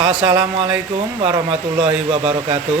Assalamualaikum warahmatullahi wabarakatuh.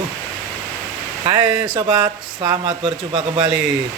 Hai sobat, selamat berjumpa kembali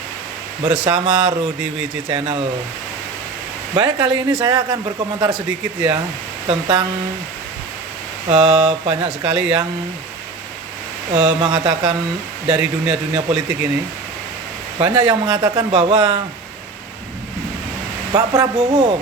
bersama Rudy Wiji Channel. Baik, kali ini saya akan berkomentar sedikit ya tentang banyak sekali yang mengatakan dari dunia politik ini. Banyak yang mengatakan bahwa Pak Prabowo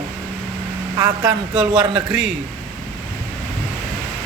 akan ke luar negeri,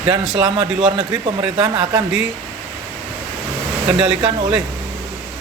dan selama di luar negeri pemerintahan akan dikendalikan oleh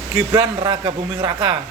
Gibran Raka Buming Raka.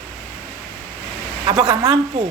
Apakah mampu?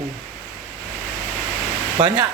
Banyak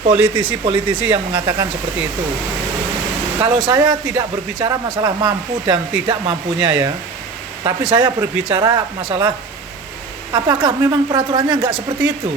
politisi-politisi yang mengatakan seperti itu. Kalau saya tidak berbicara masalah mampu dan tidak mampunya ya, tapi saya berbicara masalah apakah memang peraturannya nggak seperti itu.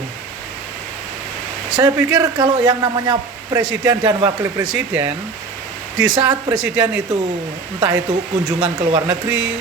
Saya pikir kalau yang namanya presiden dan wakil presiden, di saat presiden itu entah itu kunjungan ke luar negeri,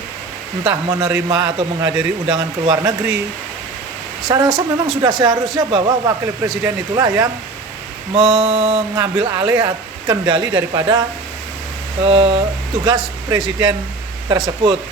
entah menerima atau menghadiri undangan ke luar negeri, saya rasa memang sudah seharusnya bahwa wakil presiden itulah yang mengambil alih kendali daripada tugas presiden tersebut.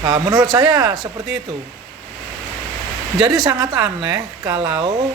Nah, menurut saya seperti itu. Jadi sangat aneh kalau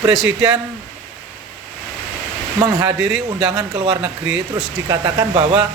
presiden menghadiri undangan ke luar negeri terus dikatakan bahwa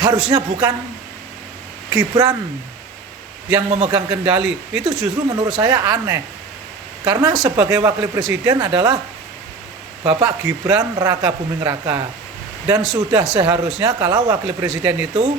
harusnya bukan Gibran yang memegang kendali. Itu justru menurut saya aneh. Karena sebagai wakil presiden adalah Bapak Gibran Raka Buming Raka. Dan sudah seharusnya kalau wakil presiden itu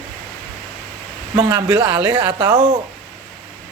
mengambil alih atau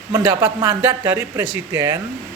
mendapat mandat dari presiden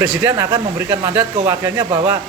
akan memberikan mandat ke wakilnya bahwa,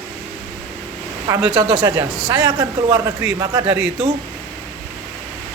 ambil contoh saja, saya akan ke luar negeri, maka dari itu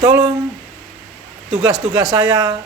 tolong tugas-tugas saya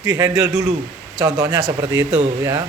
dihandle dulu, contohnya seperti itu ya.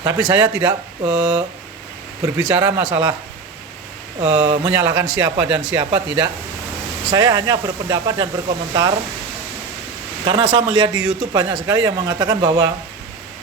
Tapi saya tidak berbicara masalah menyalahkan siapa dan siapa, tidak. Saya hanya berpendapat dan berkomentar karena saya melihat di YouTube banyak sekali yang mengatakan bahwa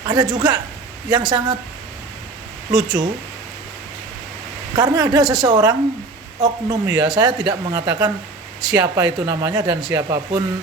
ada juga yang sangat lucu karena ada seseorang oknum ya, saya tidak mengatakan siapa itu namanya dan siapapun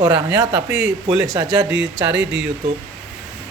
orangnya, tapi boleh saja dicari di YouTube.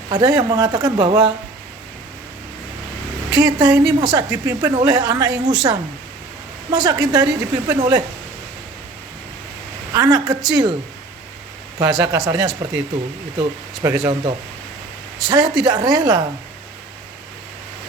Ada yang mengatakan bahwa kita ini masa dipimpin oleh anak ingusan, masa kita ini dipimpin oleh anak kecil, bahasa kasarnya seperti itu sebagai contoh. Saya tidak rela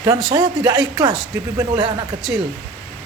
dan saya tidak ikhlas dipimpin oleh anak kecil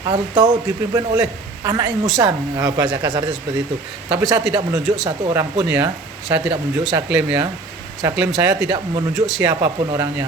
atau dipimpin oleh anak ingusan, bahasa kasarnya seperti itu. Tapi saya tidak menunjuk satu orang pun ya, saya tidak menunjuk, saya klaim ya, saya klaim saya tidak menunjuk siapapun orangnya.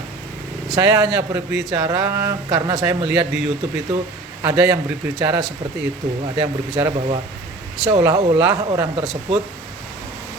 Saya hanya berbicara karena saya melihat di YouTube itu ada yang berbicara seperti itu, ada yang berbicara bahwa seolah-olah orang tersebut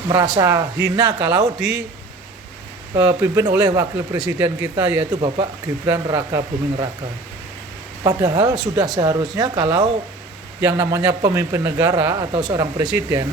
merasa hina kalau dipimpin oleh wakil presiden kita, yaitu Bapak Gibran Raka Buming Raka. Padahal sudah seharusnya kalau yang namanya pemimpin negara atau seorang presiden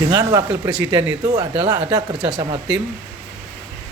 dengan wakil presiden itu adalah ada kerjasama tim,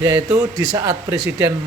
yaitu di saat presiden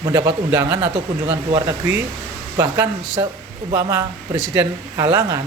mendapat undangan atau kunjungan ke luar negeri, bahkan seumpama presiden halangan,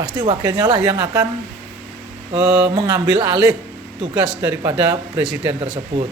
pasti wakilnya lah yang akan mengambil alih tugas daripada presiden tersebut.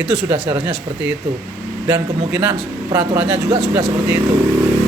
Itu sudah seharusnya seperti itu, dan kemungkinan peraturannya juga sudah seperti itu.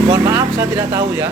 Mohon maaf saya tidak tahu ya,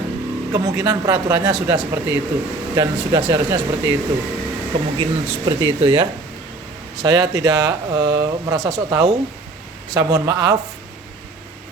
kemungkinan peraturannya sudah seperti itu dan sudah seharusnya seperti itu, kemungkinan seperti itu ya. Saya tidak merasa sok tahu, saya mohon maaf,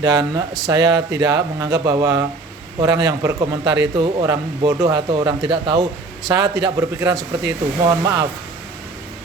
dan saya tidak menganggap bahwa orang yang berkomentar itu orang bodoh atau orang tidak tahu. Saya tidak berpikiran seperti itu, mohon maaf.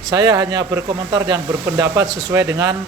Saya hanya berkomentar dan berpendapat sesuai dengan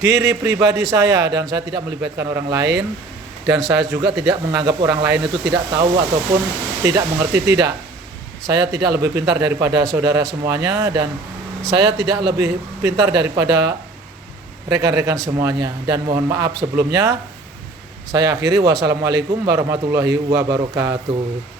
diri pribadi saya, dan saya tidak melibatkan orang lain, dan saya juga tidak menganggap orang lain itu tidak tahu ataupun tidak mengerti, tidak. Saya tidak lebih pintar daripada saudara semuanya, dan saya tidak lebih pintar daripada rekan-rekan semuanya. Dan mohon maaf sebelumnya. Saya akhiri, wassalamualaikum warahmatullahi wabarakatuh.